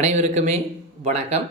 அனைவருக்குமே வணக்கம்.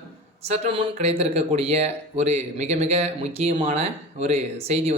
சற்று முன் கிடைத்திருக்கக்கூடிய ஒரு மிக மிக முக்கியமான ஒரு செய்தி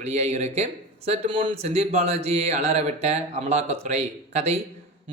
வெளியாகி இருக்கு. சற்று முன் செந்தில் பாலாஜியை அலறவிட்ட அமலாக்கத்துறை கதை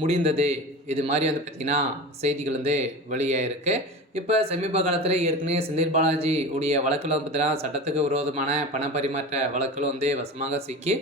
முடிந்தது. இது மாதிரி பார்த்திங்கன்னா செய்திகள் வெளியாகிருக்கு. இப்போ சமீப காலத்தில் ஏற்கனவே செந்தில் பாலாஜி உடைய வழக்கில் பார்த்தீங்கன்னா சட்டத்துக்கு விரோதமான பண பரிமாற்ற வழக்கில் வசமாக சிக்கி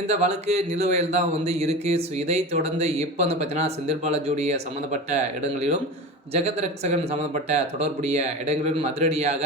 இந்த வழக்கு நிலுவையில் தான் இருக்குது. ஸோ இதை தொடர்ந்து இப்போ பார்த்தீங்கன்னா செந்தில் பாலாஜியுடைய சம்மந்தப்பட்ட இடங்களிலும் ஜெகத் ரட்சகன் சம்மந்தப்பட்ட தொடர்புடைய இடங்களிலும் அதிரடியாக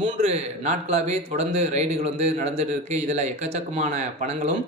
3 நாட்களாகவே தொடர்ந்து ரைடுகள் நடந்துட்டு இருக்குது. இதில் எக்கச்சக்கமான பணங்களும்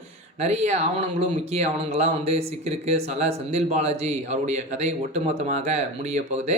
நிறைய ஆவணங்களும் முக்கிய ஆவணங்கள்லாம் சிக்கிருக்கு. செந்தில் பாலாஜி அவருடைய கதை ஒட்டுமொத்தமாக முடிய போகுது.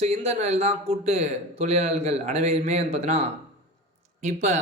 ஸோ இந்த நிலையில் தான் கூட்டு தொழிலாளர்கள் அனைவருமே பார்த்தீங்கன்னா இப்போ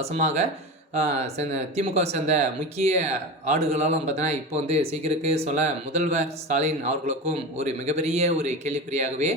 வசமாக திமுக சேர்ந்த முக்கிய ஆடுகளெல்லாம் பார்த்தீங்கன்னா இப்போ சீக்கிரக்கு சொல்ல முதல்வர் ஸ்டாலின் அவர்களுக்கும் ஒரு மிகப்பெரிய ஒரு கேள்விக்குறியாகவே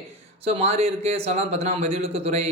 மாறி இருக்கு. சொல்லலாம் பார்த்தீங்கன்னா மதிவிலக்குத்துறை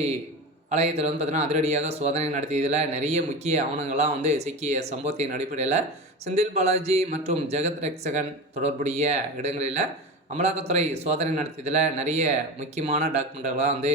ஆலயத்தில் பார்த்தீங்கன்னா அதிரடியாக சோதனை நடத்தியதில் நிறைய முக்கிய ஆவணங்கள்லாம் சிக்கிய சம்பவத்தின் அடிப்படையில் செந்தில் பாலாஜி மற்றும் ஜெகத் ரட்சகன் தொடர்புடைய இடங்களில் அமலாக்கத்துறை சோதனை நடத்தியதில் நிறைய முக்கியமான டாக்குமெண்ட்டுகள்லாம்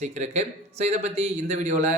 சிக்கிருக்கு. ஸோ இதை பற்றி இந்த வீடியோவில்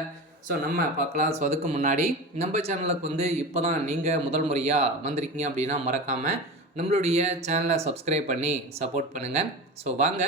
நம்ம பார்க்கலாம். ஸோ அதுக்கு முன்னாடி நம்ம சேனலுக்கு இப்போ தான் நீங்கள் முதல் முறையாக வந்திருக்கீங்க அப்படின்னா மறக்காமல் நம்மளுடைய சேனலை சப்ஸ்கிரைப் பண்ணி சப்போர்ட் பண்ணுங்கள். ஸோ வாங்க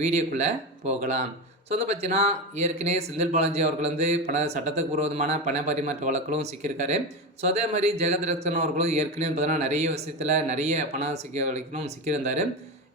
வீடியோக்குள்ளே போகலாம். ஸோ பார்த்தீங்கன்னா ஏற்கனவே செந்தில் பாலாஜி அவர்கள் சட்டத்துக்கு விரோதமான பண பரிமாற்ற வழக்கிலும் சிக்கியிருக்காரு. ஸோ அதே மாதிரி ஜெகத் ரட்சகன் அவர்களும் ஏற்கனவே பார்த்தீங்கன்னா நிறைய விஷயத்தில் நிறைய பண வழக்கிலும் சிக்கியிருந்தார்.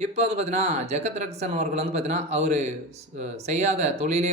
இப்போ பார்த்தீங்கன்னா ஜெகத் ரட்சகன் அவர்கள் பார்த்தீங்கன்னா அவர் செய்யாத தொழிலே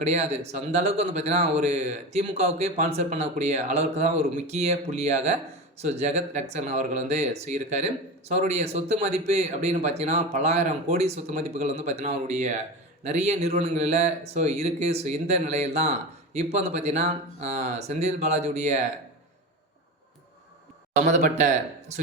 கிடையாது. ஸோ அந்த அளவுக்கு பார்த்தீங்கன்னா ஒரு திமுகவுக்கே ஸ்பான்சர் பண்ணக்கூடிய அளவுக்கு தான் ஒரு முக்கிய புள்ளியாக ஜெகத் ரட்சகன் அவர்கள் இருக்கார். ஸோ அவருடைய சொத்து மதிப்பு அப்படின்னு பார்த்தீங்கன்னா பல்லாயிரம் கோடி சொத்து மதிப்புகள் பார்த்தீங்கன்னா அவருடைய நிறைய நிறுவனங்களில் இருக்குது. ஸோ இந்த நிலையில் தான் இப்போ பார்த்தீங்கன்னா செந்தில் பாலாஜியுடைய சம்மந்தப்பட்ட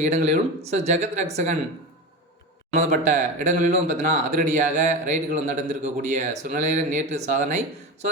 இடங்களிலும் ஜெகத் ரட்சகன் சம்மந்தப்பட்ட இடங்களிலும் பார்த்தீங்கன்னா அதிரடியாக ரைடுகள் நடந்திருக்கக்கூடிய சூழ்நிலையில் நேற்று சாதனை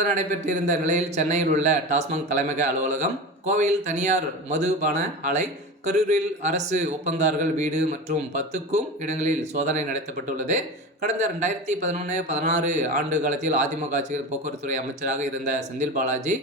நடைபெற்றிருந்த நிலையில் சென்னையில் உள்ள டாஸ்மாக் தலைமையக அலுவலகம், கோவையில் தனியார் மதுபான ஆலை, கரூரில் அரசு ஒப்பந்தார்கள் வீடு மற்றும் 10க்கும் இடங்களில் சோதனை நடத்தப்பட்டுள்ளது. கடந்த 2011-16 ஆண்டு காலத்தில் அதிமுக ஆட்சியில் போக்குவரத்துறை அமைச்சராக இருந்த செந்தில் பாலாஜி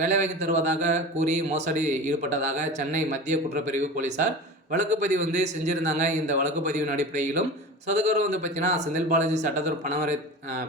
வேலை வாங்கி தருவதாக கூறி மோசடி ஈடுபட்டதாக சென்னை மத்திய குற்றப்பிரிவு போலீசார் வழக்குப்பதிவு செஞ்சுருந்தாங்க. இந்த வழக்குப்பதிவின் அடிப்படையிலும் சதுகரம் பார்த்தீங்கன்னா செந்தில் பாலாஜி சட்டத்தொரு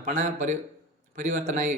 பண பரிவர்த்தனை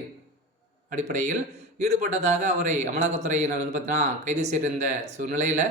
அடிப்படையில் ஈடுபட்டதாக அவரை அமலாக்கத்துறையினர் பார்த்தீங்கன்னா கைது செய்திருந்த சூழ்நிலையில்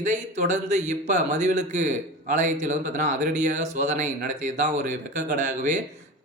இதை தொடர்ந்து இப்போ மதுவிலக்கு ஆலயத்தில் பார்த்தீங்கன்னா அதிரடியாக சோதனை நடத்தியது தான் ஒரு வெக்கக்கடாகவே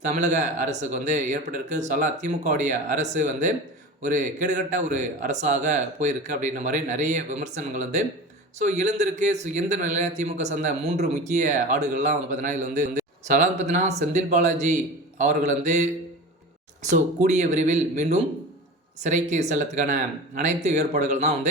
தமிழக அரசுக்கு ஏற்பட்டிருக்கு. திமுகவுடைய அரசு ஒரு கேடுகட்ட ஒரு அரசாக போயிருக்கு அப்படின்ற மாதிரி நிறைய விமர்சனங்கள் எழுந்திருக்கு. எந்த நிலையில் திமுக சார்ந்த 3 முக்கிய ஆடுகள்லாம் பார்த்தீங்கன்னா இதில் பார்த்தீங்கன்னா செந்தில் பாலாஜி அவர்கள் கூடிய விரைவில் மீண்டும் சிறைக்கு செல்லத்துக்கான அனைத்து ஏற்பாடுகள் தான்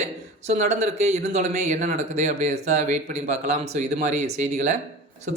நடந்திருக்கு. இருந்தாலுமே என்ன நடக்குது அப்படின்றத வெயிட் பண்ணி பார்க்கலாம். இது மாதிரி செய்திகளை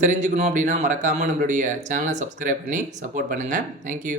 தெரிஞ்சுக்கணும் அப்படின்னா மறக்காமல் நம்மளுடைய சேனலை சப்ஸ்கிரைப் பண்ணி சப்போர்ட் பண்ணுங்கள். தேங்க்யூ.